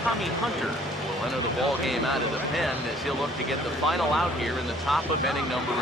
Tommy Hunter will enter the ball game out of the pen as he'll look to get the final out here in the top of inning number 8.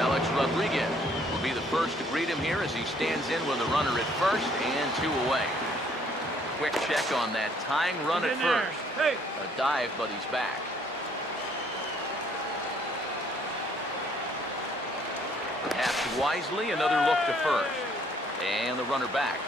Alex Rodriguez will be the first to greet him here as he stands in with a runner at first and 2 away. Quick check on that tying run at first. A dive, but he's back. Perhaps wisely, another look to first. And the runner back.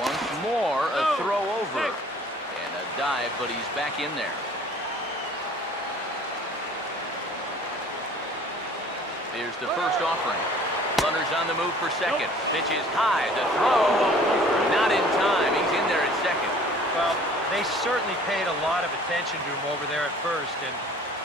Once more, a throw over. And a dive, but he's back in there. Here's the first offering. Runners on the move for second. Pitch is high. The throw. Not in time. He's in there at second. Well, they certainly paid a lot of attention to him over there at first, and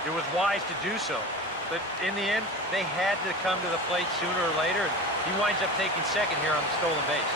it was wise to do so. But in the end, they had to come to the plate sooner or later, and he winds up taking second here on the stolen base.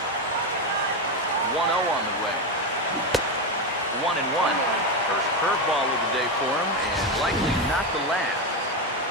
1-0 on the way. 1-1. First curveball of the day for him, and likely not the last.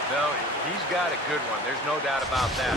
No, he's got a good one. There's no doubt about that.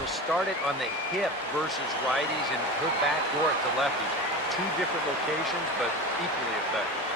He'll start it on the hip versus righties, and he'll backdoor it to lefties. 2 different locations, but equally effective.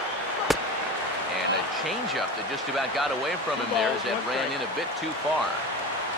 And a changeup that just about got away from him there as that ran in a bit too far.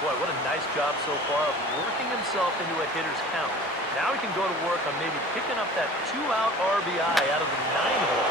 Boy, what a nice job so far of working himself into a hitter's count. Now he can go to work on maybe picking up that 2-out RBI out of the 9-hole.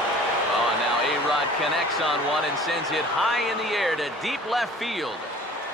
Oh, now A-Rod connects on one and sends it high in the air to deep left field.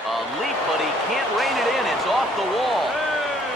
A leap, but he can't rein it in. It's off the wall.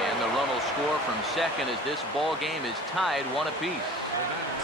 And the run will score from second as this ball game is tied 1 apiece.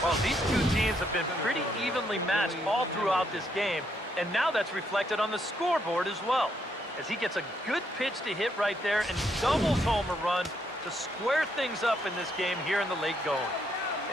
Well, these 2 teams have been pretty evenly matched all throughout this game, and now that's reflected on the scoreboard as well, as he gets a good pitch to hit right there and doubles home a run to square things up in this game here in the late going.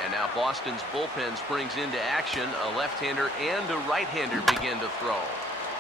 And now Boston's bullpen springs into action. A left-hander and a right-hander begin to throw.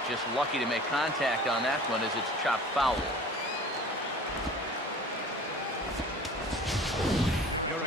Just lucky to make contact on that one as it's chopped foul.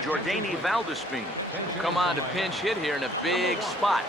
Jordani Valdespin will come on to pinch hit here in a big spot.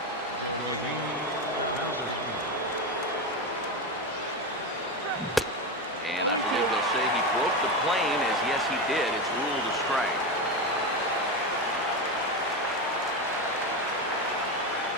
And I believe they'll say he broke the plane, as yes he did. It's ruled a strike.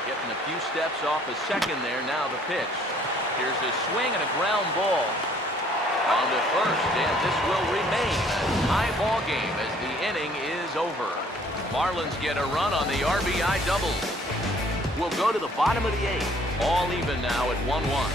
Getting a few steps off a second there. Now the pitch. Here's a swing and a ground ball. On to first, and this will remain a tie ball game as the inning is over. Marlins get a run on the RBI double. We'll go to the bottom of the 8th. All even now at 1-1.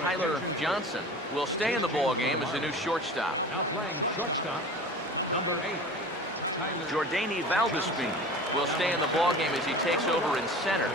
Tyler Johnson will stay in the ball game as the new shortstop. Now playing shortstop, number 8. Jordani Valdespin will stay in the ball game as he takes over in center.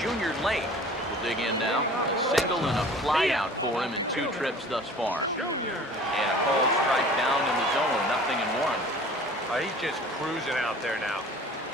Junior Lake will dig in now. A single and a fly out for him in 2 trips thus far. And a called strike down in the zone, 0-1. He's just cruising out there now.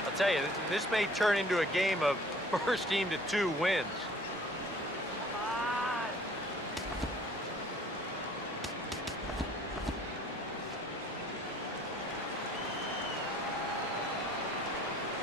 I'll tell you, this may turn into a game of first team to 2 wins.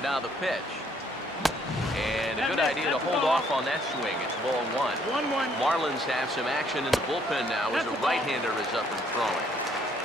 Now the pitch. And a good idea to hold off on that swing. It's ball 1. 1-1. Marlins have some action in the bullpen now as a right-hander is up and throwing.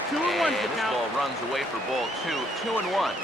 2-1. And this ball runs away for ball 2. 2-1.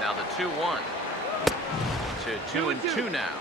Now the 2-1. To 2-2 now.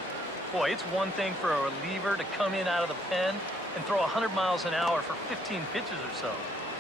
Boy, it's one thing for a reliever to come in out of the pen and throw 100 miles an hour for 15 pitches or so.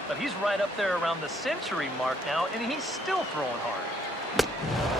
But he's right up there around the century mark now, and he's still throwing hard.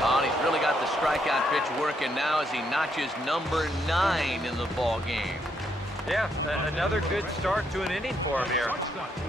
Oh, and he's really got the strikeout pitch working now as he notches number 9 in the ball game. Yeah, another good start to an inning for him here.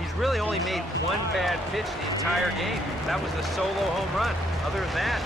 He's really only made one bad pitch the entire game. That was the solo home run. Other than that,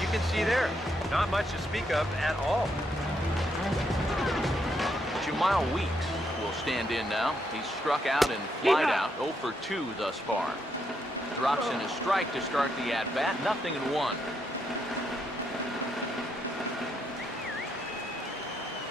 you can see there, not much to speak of at all. Jamal Weeks will stand in now. He's struck out and flied out, 0 for 2 thus far. Drops in a strike to start the at-bat, 0-1.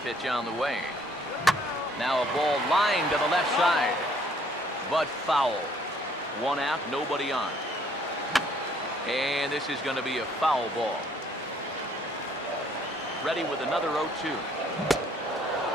Pitch on the way. Now a ball lined to the left side, but foul. 1 out, nobody on. And this is going to be a foul ball. Ready with another 0-2.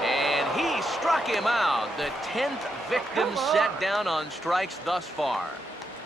And he struck him out. The 10th victim set down on strikes thus far.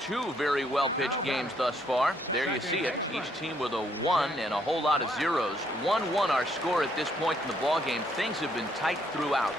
2 very well-pitched games thus far. There you see it. Each team with a 1 and a whole lot of zeros. 1-1 our score at this point in the ball game. Things have been tight throughout.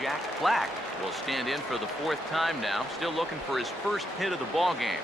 Jack Black will stand in for the 4th time now. Still looking for his first hit of the ball game.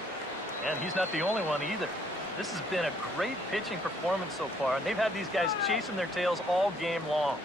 And he's not the only one either. This has been a great pitching performance so far, and they've had these guys chasing their tails all game long.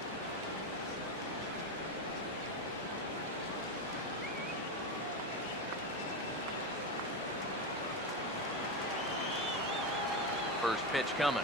First pitch coming.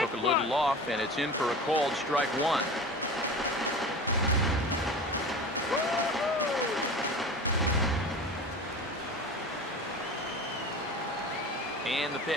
Took a little off, and it's in for a called strike 1. And the pitch.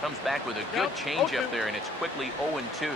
Comes back with a good changeup there, and it's quickly 0-2.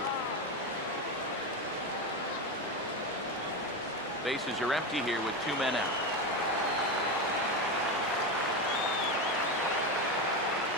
Bases are empty here with 2 men out.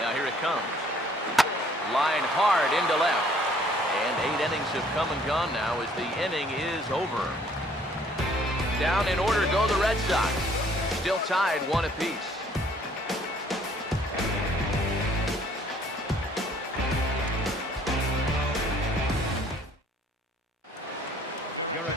Now here it comes. Line hard into left. And 8 innings have come and gone now as the inning is over. Down in order go the Red Sox. Still tied 1 apiece.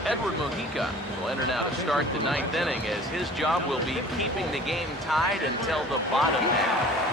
Edward Mojica will enter now to start the 9th inning, as his job will be keeping the game tied until the bottom half.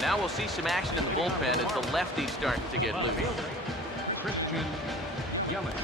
Now we'll see some action in the bullpen as the lefty starts to get loose. Christian Yelich.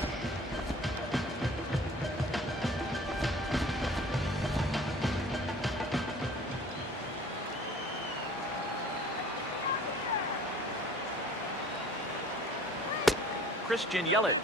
Christian Yelich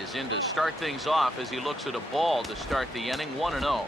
is in to start things off as he looks at a ball to start the inning, 1-0.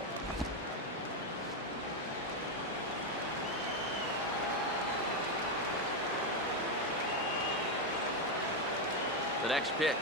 The next pitch.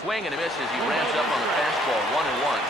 Swing and a miss as he ramps up on the fastball, 1-1.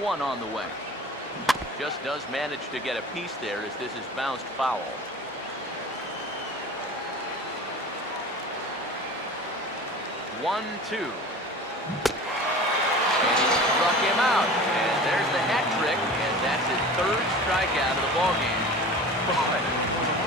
One on the way. Just does manage to get a piece there as this is bounced foul. One, 2. And he struck him out. And there's the hat trick, and that's his 3rd strikeout of the ball game.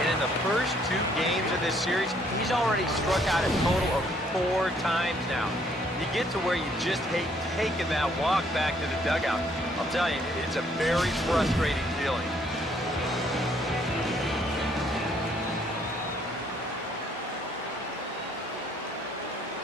And in the first 2 games of this series, he's already struck out a total of 4 times now. You get to where you just hate taking that walk back to the dugout. I'll tell you, it's a very frustrating feeling.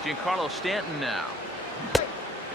Giancarlo Stanton now.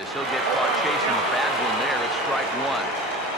As he'll get caught chasing a bad one there at strike 1.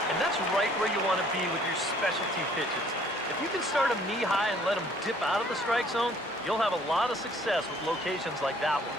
And that's right where you want to be with your specialty pitches. If you can start them knee high and let them dip out of the strike zone, you'll have a lot of success with locations like that one.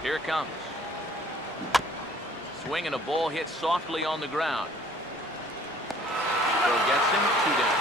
Here it comes. Swing and a ball hit softly on the ground. Throw gets him, 2 down.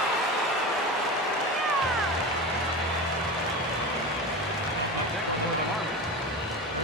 Up next for the Marlins,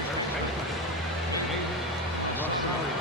first baseman, David Rosario.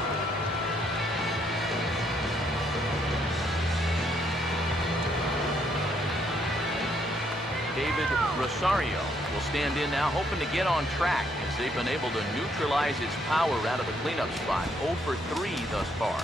David Rosario will stand in now, hoping to get on track as they've been able to neutralize his power out of the cleanup spot. 0 for 3 thus far.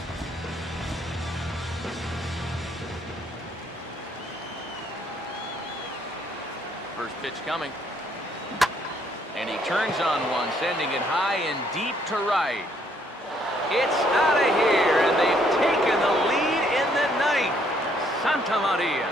First pitch coming. And he turns on one, sending it high and deep to right. It's out of here, and they've taken the lead in the ninth. Santa Maria.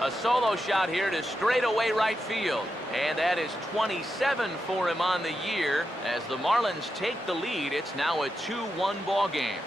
A solo shot here to straightaway right field. And that is 27 for him on the year. As the Marlins take the lead, it's now a 2-1 ball game.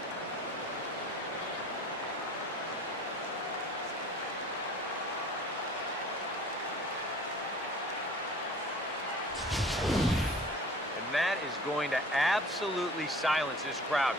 That is going to absolutely silence this crowd.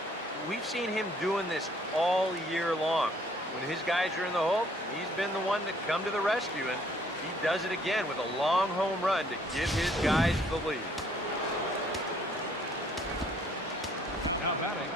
We've seen him doing this all year long. When his guys are in the hole, he's been the one to come to the rescue, and he does it again with a long home run to give his guys the lead. Now batting,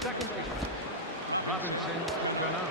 second baseman, Robinson Cano.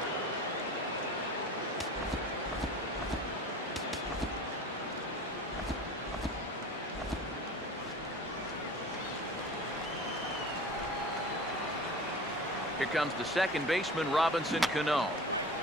Here comes the second baseman, Robinson Cano.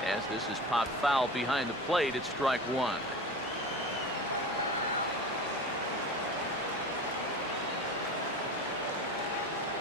As this is popped foul behind the plate, it's strike one.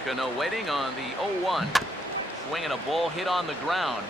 Cano waiting on the 0-1. Swinging a ball hit on the ground,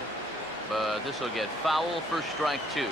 but this will get foul for strike two.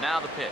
Now the pitch.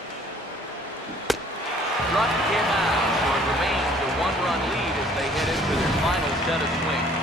Struck him out, so it remains a one-run lead as they head into their final set of swings.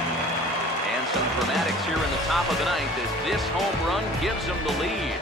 And some dramatics here in the top of the ninth as this home run gives them the lead.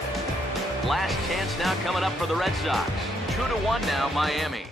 Last chance now coming up for the Red Sox. 2-1 now, Miami.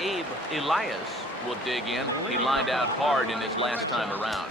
Abe Elias will dig in. He lined out hard in his last time around.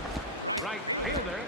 Right fielder,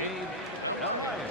Abe Elias.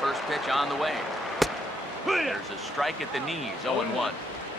First pitch on the way. There's a strike at the knees, 0-1.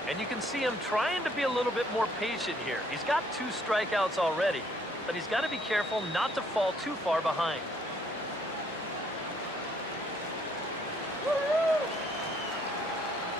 And you can see him trying to be a little bit more patient here. He's got 2 strikeouts already, but he's got to be careful not to fall too far behind.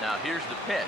Now here's the pitch.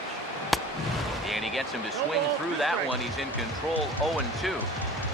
And he gets him to swing through that one. He's in control, 0-2.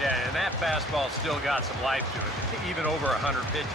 Yeah, and that fastball still got some life to it, even over 100 pitches.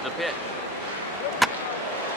The pitch.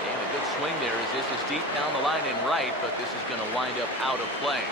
And a good swing there as this is deep down the line in right, but this is going to wind up out of play.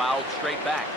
Fouled straight back.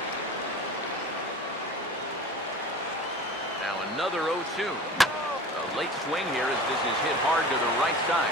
Now another 0-2. A late swing here as this is hit hard to the right side.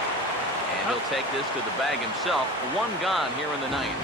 And he'll take this to the bag himself. One gone here in the ninth.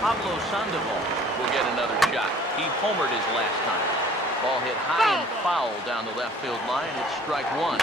Pablo Sandoval will get another shot. He homered his last time. Ball hit high and foul down the left field line. It's strike one.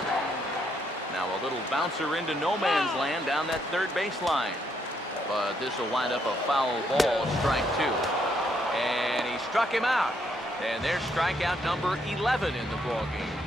Now a little bouncer into no man's land down that third base line. But this will wind up a foul ball, strike two. And he struck him out. And there's strikeout number 11 in the ball game.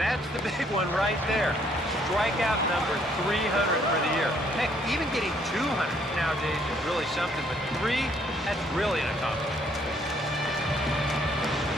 That's the big one right there. Strikeout number 300 for the year. Heck, even getting 200 nowadays is really something, but 3, that's really an accomplishment.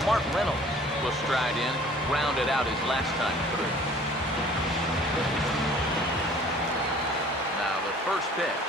Mark Reynolds will stride in, grounded out his last time through. Now the first pitch.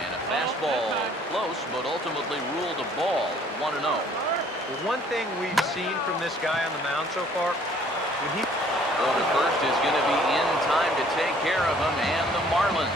And a fastball close, but ultimately ruled a ball, 1-0. Well, one thing we've seen from this guy on the mound so far, when he... Throw to first is going to be in time to take care of him, and the Marlins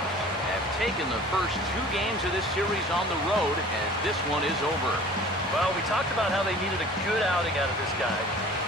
have taken the first 2 games of this series on the road as this one is over. Well, we talked about how they needed a good outing out of this guy,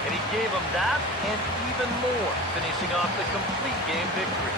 and he gave them that and even more, finishing off the complete game victory.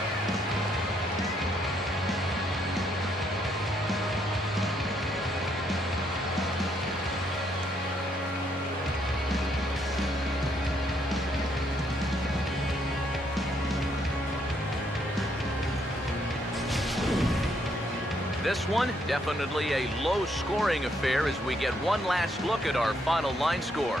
This one, definitely a low-scoring affair as we get one last look at our final line score.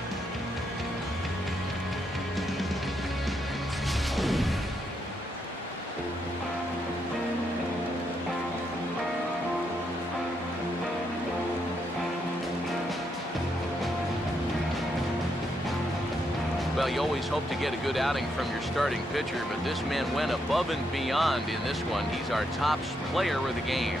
Well, you always hope to get a good outing from your starting pitcher, but this man went above and beyond in this one. He's our top player of the game.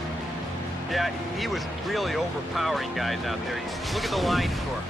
Yeah, he was really overpowering guys out there. Look at the line score.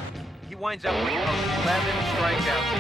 He winds up with 11 strikeouts.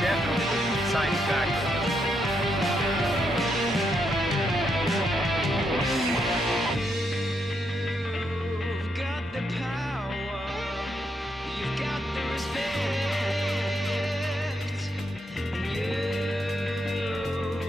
Definitely the deciding factor. You've got the power. You've got the respect.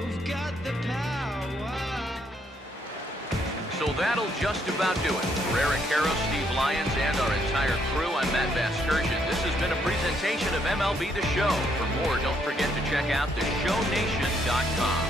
You've got the power. So that'll just about do it. For Eric Harrow, Steve Lyons, and our entire crew, I'm Matt Vasgersian. This has been a presentation of MLB The Show. For more, don't forget to check out theshownation.com.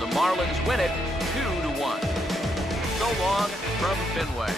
The Marlins win it 2-1. So long from Fenway.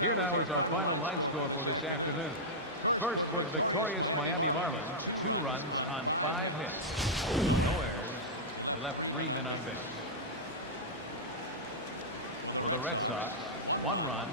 Here now is our final line score for this afternoon. First for the victorious Miami Marlins, 2 runs on 5 hits. No errors. They left 3 men on base. For the Red Sox, 1 run,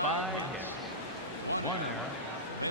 5 hits. 1 error.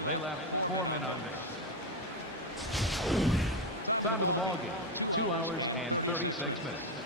They left 4 men on base. Time of the ball game, 2 hours and 36 minutes.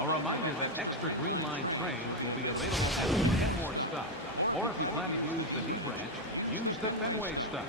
A reminder that extra Green Line trains will be available at the Kenmore stop. Or if you plan to use the D branch, use the Fenway stop.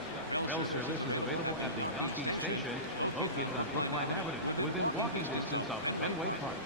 Rail service is available at the Yawkey Station, located on Brookline Avenue, within walking distance of Fenway Park.